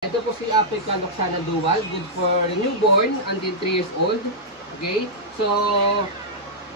Ito po si African Oxana Dual, good for newborn until 3 years old. Okay? So,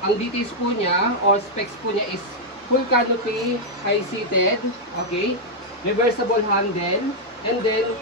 ang details po niya or specs po niya is full canopy, high seated, okay? Reversible handle, and then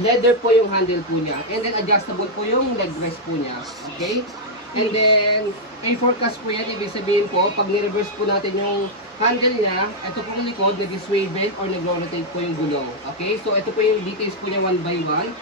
leather po yung handle po niya. And then adjustable po yung leg rest po niya. Okay? And then, kay forecast po yan, ibig sabihin po, pag ni-reverse po natin yung handle niya, ito pong likod, nag-swivel or nag-rotate po yung gulong. Okay? So, ito po yung details po niya one by one.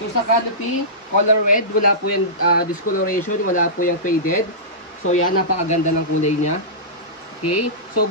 So, sa canopy, color red, wala po yung discoloration, wala po yung faded. So, yan, napakaganda ng kulay niya. Okay? So,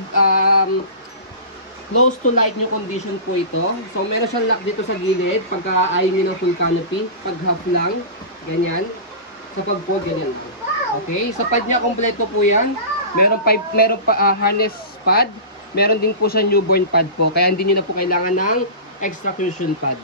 close to light new condition po ito. So, meron siyang lock dito sa gilid, pagka ayaw nyo ng full canopy, pag half lang, ganyan. Sa pag-fold, ganyan. Okay? Sa pad niya, kompleto po yan. Meron pa harness pad. Meron din po sa newborn pad po. Kaya hindi nyo na po kailangan ng extra cushion pad.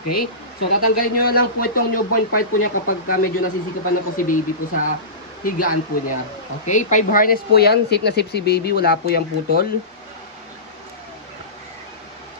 Okay? So, tatanggalin nyo lang po itong newborn pad po niya kapag medyo nasisikapan na po si baby po sa higaan po niya. Okay? 5 harness po yan. Safe na safe si baby. Wala po yung putol.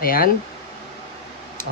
Ayan.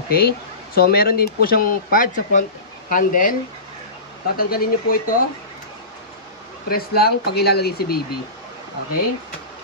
Okay? So, meron din po siyang pad sa front handle. Tatanggalin nyo po ito. Press lang pag ilalagay si baby. Okay?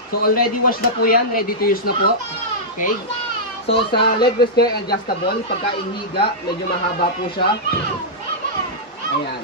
So, already wash na po yan. Ready to use na po. Okay? So, sa leg rest niya, adjustable. Pagka ihiga, medyo mahaba po siya. Ayan.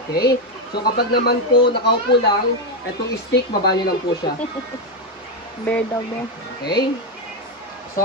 Okay? So, kapag naman po nakaupo lang, itong stick, baba nyo lang po siya. Bear daw, bear. Okay? So,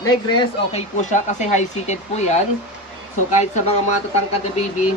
leg rest, okay po siya kasi high-seated po yan. So, kahit sa mga matatangkad na baby,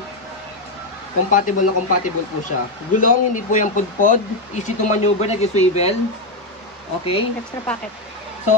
compatible na compatible po siya. Gulong, hindi po yung pudpod. Easy to maneuver, nag-swivel. Okay? Extra packet. So,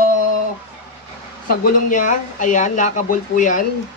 sa gulong niya, ayan, lockable po yan.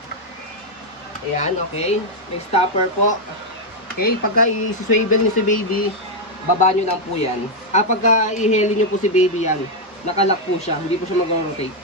Ayan, okay. May stopper po. Okay, pagka i-swivel niyo si baby, baba nyo lang po yan. Pagka i-heli nyo po si baby yan, nakalock po siya, hindi po siya mag-rotate.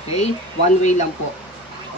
Okay? One way lang po.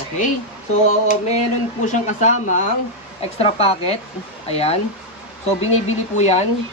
Okay? So, meron po siyang kasamang extra packet. Ayan. So, binibili po yan.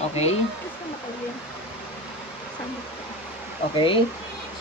Okay? Okay?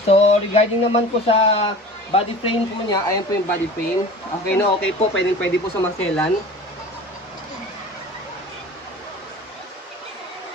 So, regarding naman po sa body frame po niya, ayan po yung body frame. Okay na okay po, pwede po sa maselan.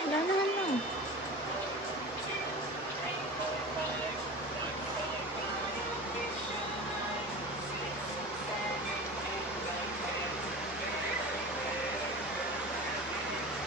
Wala naman lang.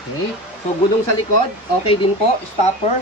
Okay. So, gulong sa likod, okay din po. Stopper.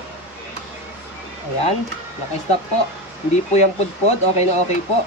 Ayan. Naka-stop po. Hindi po yung pudpod. Okay na okay po.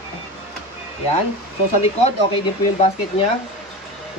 Ayan. So, sa likod, okay din po yung basket niya.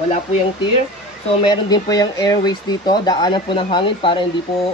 Wala po yung tear. So, meron din po yung airways dito. Daanan po ng hangin para hindi po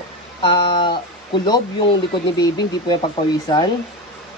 kulob yung likod ni baby. Hindi po yung pagpawisan.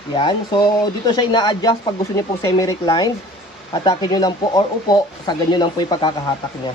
Ayan. So, dito siya ina-adjust pag gusto niyo pong semi-reclined. Hatakin nyo lang po or upo. Sagan nyo lang po yung pagkakahatak niya.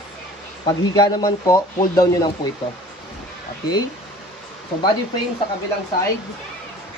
Paghiga naman po, pull down nyo lang po ito. Okay? So, body frame sa kabilang side.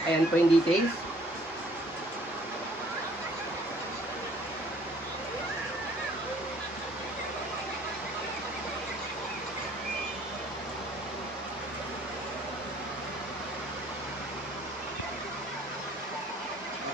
Ayan po yung details.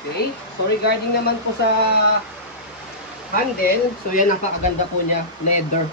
Okay? So, regarding naman po sa handle, so yan, napakaganda po niya. Leather.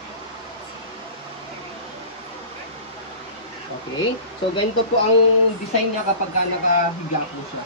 Okay? So, ganito po ang design niya kapag nakahiga po siya.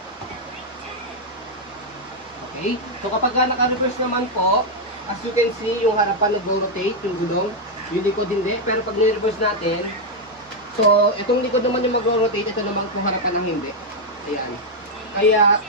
Okay? So, kapag naka-reverse naman po, as you can see, yung harapan nag-rotate, yung gulong, yung likod hindi. Pero pag ni-reverse natin, so, itong likod naman yung mag-rotate, ito naman po harapan ng hindi. Ayan. Kaya,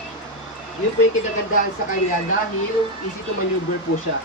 yun po yung kinagandaan sa kanya dahil easy to maneuver po siya.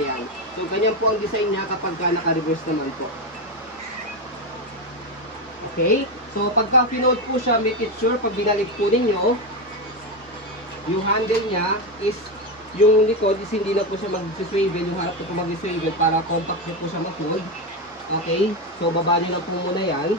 Ayan. So, ganyan po ang design niya kapag naka-reverse naman po. Okay? So, pagka pinold po siya, make it sure, pag binalik po ninyo, yung handle niya is, yung likod is hindi na po siya mag-swivel, yung harap na po mag-swivel para compact na po siya mag-fold. Okay? So, baba nyo na po muna yan.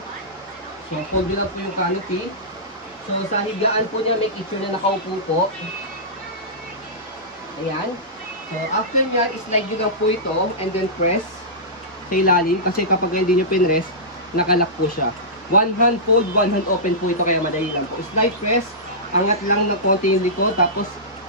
So, fold nyo na po yung canopy. So, sa higaan po niya, make it sure na nakaupo po. Ayan. So, after niya, slide nyo lang po ito and then press sa ilalim kasi kapag hindi nyo pinrest, nakalock po siya. One hand fold, one hand open po ito kaya madali lang po. Slide press, angat lang ng konti yung likod, tapos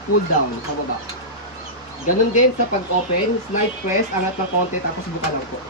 pull down sa baba. Ganun din sa pag-open, slide press, angat ng konti, tapos buka lang po.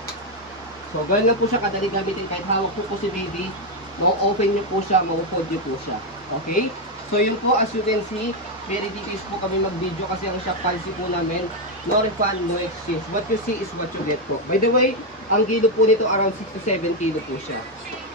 So, ganun lang po siya, kadali gamitin kahit hawak po si baby, ma-open nyo po siya, ma-fold nyo po siya. Okay? So, yun po, as you can see, very details po kami mag-video kasi ang shock policy po namin, no refund, no exchange. What you see is what you get po. By the way, ang kilo po nito around 6 to 7 kilo po siya.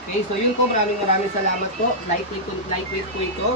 Okay, so yun po, maraming salamat po. Lightweight po ito.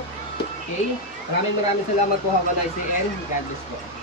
Okay, maraming salamat po. Have a nice day and God bless po.